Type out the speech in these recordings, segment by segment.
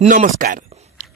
नमस्कार।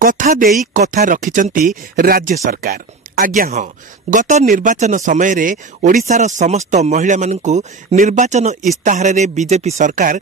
कथा देई कथा रखिचंती राज्य सरकार। आज्ञा हाँ, गत निर्वाचन समय रे ओडिशार समस्त महिला मानकु निर्वाचन इस्ताहार रे बीजेपी सरकार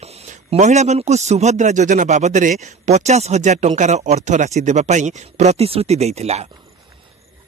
महिला मानकु सुभद्रा योजना बाबद रे 50,000 टंकार अर्थ राशि देबा पई प्रतिश्रुति देइथिला।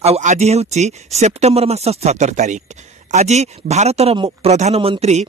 आउ आज हेउची सेप्टेम्बर मास 17 तारिख। आज भारतर प्रधानमंत्री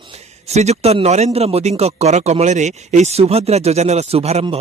श्रीजुक्त नरेंद्र मोदी कर कमल रे एई सुभद्रा योजनार शुभारंभ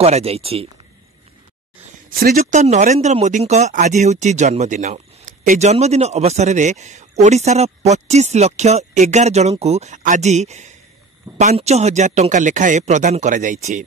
करा जायछि। श्रीजुक्त नरेंद्र मोदी आज हेउछि जन्मदिन। ए जन्मदिन अवसर रे ओडिशार 25,11,000 जनकु आज 5,000 टंका लेखाए प्रदान करा जायछि।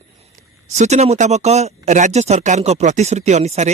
सूचना मुताबक राज्य सरकार प्रतिश्रुति अनुसार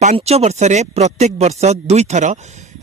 5 वर्ष रे प्रत्येक वर्ष 2 थर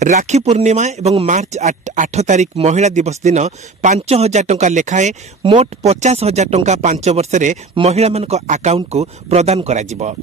राखी पूर्णिमा एवं मार्च 8 तारिख महिला दिवस दिन 5,000 टंका लेखाए मोट 50,000 टंका 5 वर्ष रे महिला मान अकाउंट को प्रदान करा जिवो।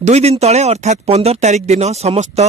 2 दिन तले अर्थात 15 तारिख दिन समस्त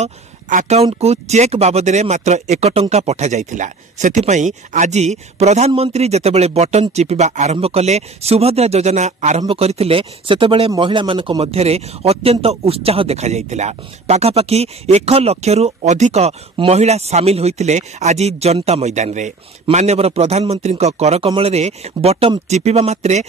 अकाउंट को चेक बाबद रे मात्र 1 टंका पठा जाइथिला। सेथिपई आज प्रधानमंत्री जेतेबेले बटन चिपिबा आरंभ कले, सुभद्रा योजना आरंभ करथिले, सेतेबेले महिला मानक मध्य रे अत्यंत उत्साह देखा जाइथिला। पाखापाखी 1 लाखरु अधिक महिला शामिल होइथिले आज जनता मैदान रे। माननीय प्रधानमंत्री कर कमल रे बटन चिपिबा मात्रे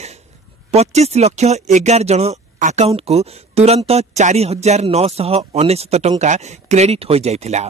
25,11,000 जन अकाउंट को तुरंत 4,919 टंका क्रेडिट हो जाइथिला।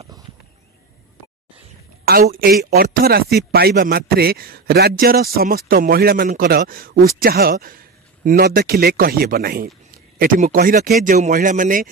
आउ ए अर्थ राशि पाइबा मात्रे राज्यर समस्त महिला मानकर उत्साह न देखिले कहिएब नाही। एठी मु कहि रखे जे महिला माने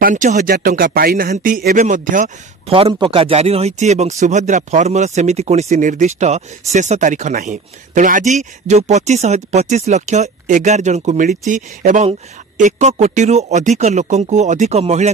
5,000 टंका पाई नाहंती, एबे मध्य फॉर्म पका जारी रही एवं सुभद्रा फॉर्म सेमिति कोनसी निर्दिष्ट शेष तारीख नाही। तेणु आज जो 25,11,000 जन को मिली एवं 1 कोटी अधिक लोकंकु अधिक महिला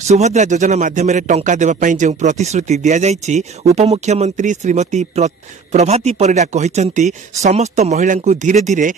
सुभद्रा योजना माध्यम टंका देवाई जो प्रतिश्रुति दि जाइछि, उपमुख्यमंत्री श्रीमती प्रभाती परिडा कहिसंती समस्त महिला को धीरे धीरे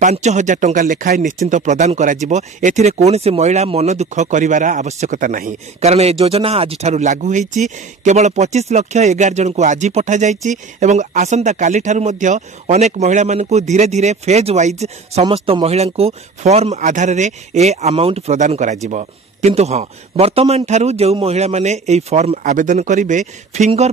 5,000 टंका लेखाए निश्चिंत प्रदान करा जिवो। एथिरे कोनसे महिला मन दुख करिवार आवश्यकता नाही, कारण ए योजना आज ठारू लागू हेछि। केवल 25,11,000 जन को आज पठा जाइछि एवं आसंता काली ठारू मध्य अनेक महिला मानकु धीरे धीरे फेज वाइज समस्त महिला को फॉर्म आधार रे ए अमाउंट प्रदान करा जिवो। किंतु हाँ, वर्तमान ठारू जो महिला माने ए फॉर्म आवेदन करिवे फिंगर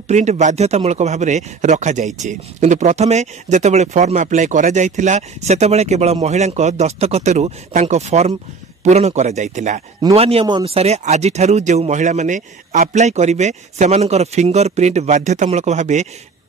प्रिंट बाध्यतामूलक भाव में रखा जाइछि। किंतु प्रथमे जेतेबेले फॉर्म अप्लाई करा जाइथिला सेतेबेले केवल महिला दस्तखतरु तांको फॉर्म पूर्ण करा जाइथिला। नुआ नियम अनुसार आज ठारू जो महिला माने अप्लाई करिवे सेमानकर फिंगर प्रिंट बाध्यतामूलक भाव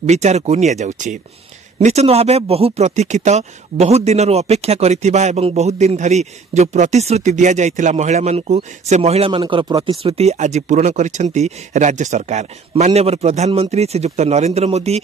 विचार को निया जाउछि। निश्चित भाव बहु प्रतीक्षित बहुत दिन अपेक्षा करिथिबा एवं बहुत दिन धरी जो प्रतिश्रुति दिया जाइथिला महिला मानकु, से महिला मानकर प्रतिश्रुति आज पूर्ण करिसंती राज्य सरकार। माननीय प्रधानमंत्री श्रीजुक्त नरेंद्र मोदी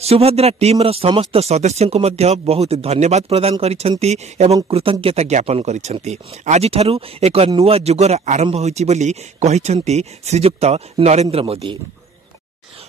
सुभद्रा टीम रो समस्त सदस्यों को मध्य बहुत धन्यवाद प्रदान करिसंती एवं कृतज्ञता ज्ञापन करिसंती। आज ठारू एक नुआ जुगर आरंभ होइछि बोली कहिसंती श्रीजुक्त नरेंद्र मोदी।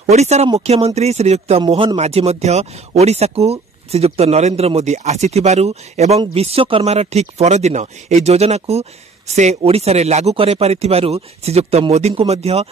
ओडिशार मुख्यमंत्री श्रीजुक्त मोहन माझी मध्य ओडिशा को श्रीजुक्त नरेंद्र मोदी आसीथिबारु एवं विश्वकर्मार ठीक परदिन ए योजना को से ओडिशा रे लागू करे पारिथिबारु श्रीजुक्त मोदी को मध्य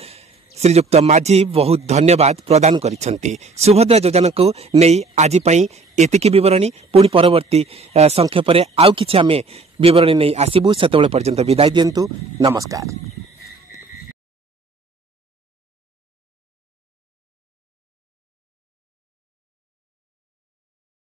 श्रीजुक्त माझी बहुत धन्यवाद प्रदान करिसंती। सुभद्रा योजना को नहीं आज पई एतिकी विवरणी, पुणी परवर्ती संक्षेप रे आउ किछि आमे विवरणी नहीं आसीबु। सेतेबेले पर्यंत विदाय दियंतु। नमस्कार।